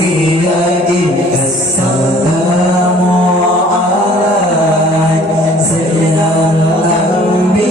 الأسقياء السلام عليك زين الأنبياء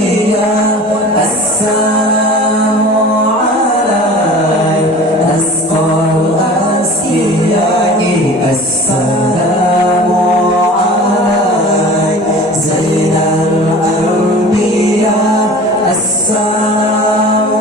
السلام عليك أسقى الأسقياء السلام عليك زين الأنبياء السلام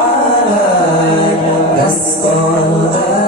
عليك أسقى الأسقياء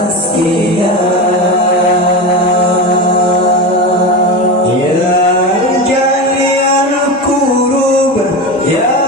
يا جلي الكروب يا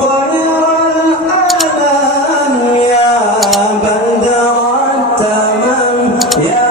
خير الأنام يا بدر التمام يا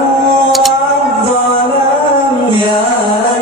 نور الظلام يا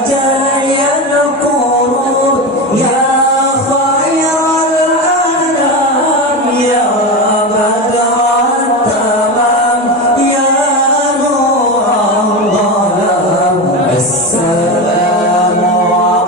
جلي الكروب يا خير الأنام يا بدر التمام يا نور الظلام السلام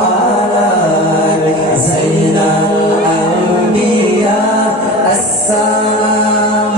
عليك زين الأنبياء السلام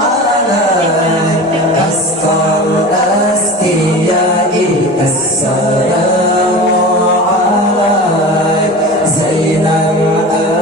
عليك أسقى الأسقياء السلام عليك زين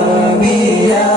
الأنبياء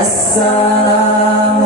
السلام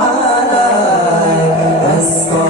عليك أسقى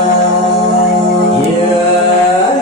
الأسقياء يا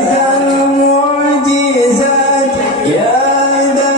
ذا المعجزات يا ذا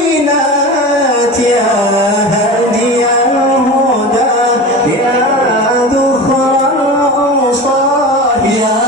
البينات يا هادي الهدى يا ذخر الأوصاف يا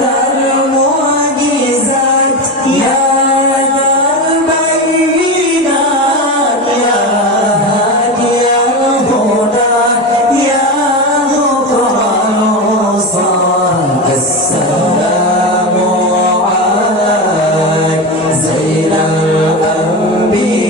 ذا المعجزات يا ذا البينات يا هادي الهدى يا ذخر الأوصاف السلام عليك زين الأنبياء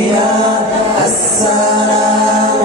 السلام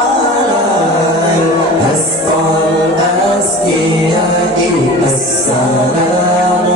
عليك أسقى الأسقياء السلام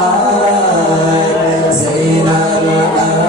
عليك زين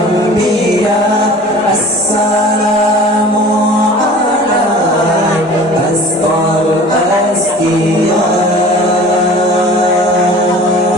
الأنبياء السلام عليك أسقى الأسقياء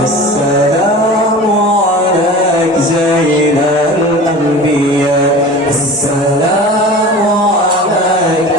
السلام عليك زين الأنبياء السلام عليك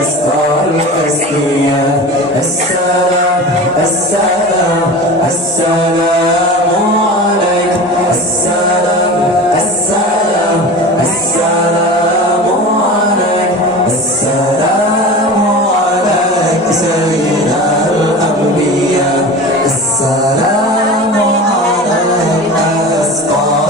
أسقى الأسقياء السلام السلام السلام عليك السلام السلام السلام عليك السلام عليك زين الأنبياء السلام عليك أسقى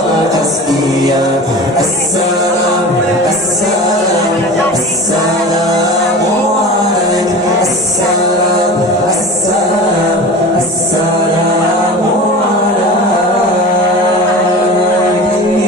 الأسقياء السلام السلام السلام عليك السلام السلام السلام عليك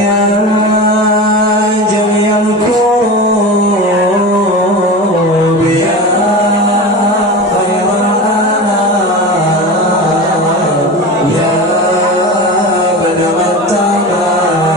يا جميع الكروب يا خير الأنام يا بدر التمام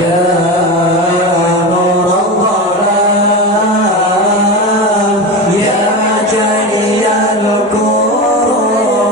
يا نور الظلام يا جلي الكروب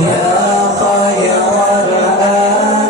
يا خير الأنام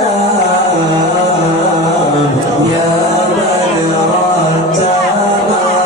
يا بدر التمام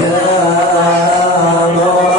يا نور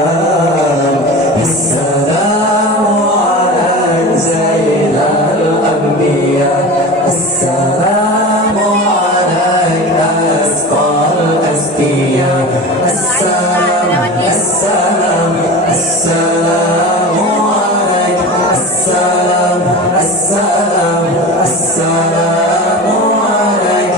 الظلام السلام عليك زين الأنبياء السلام عليك أسقى الأسقياء السلام السلام السلام عليك السلام السلام السلام عليك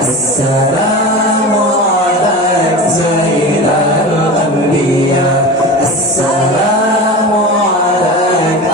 السلام عليك زين الأنبياء السلام عليك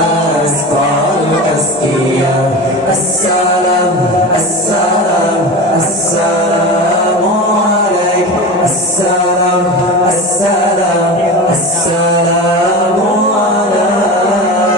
أسقى الأسقياء السلام السلام السلام عليك السلام السلام السلام عليك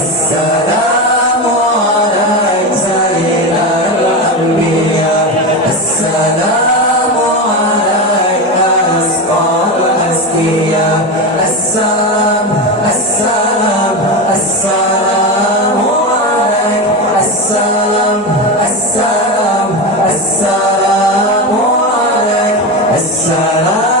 السلام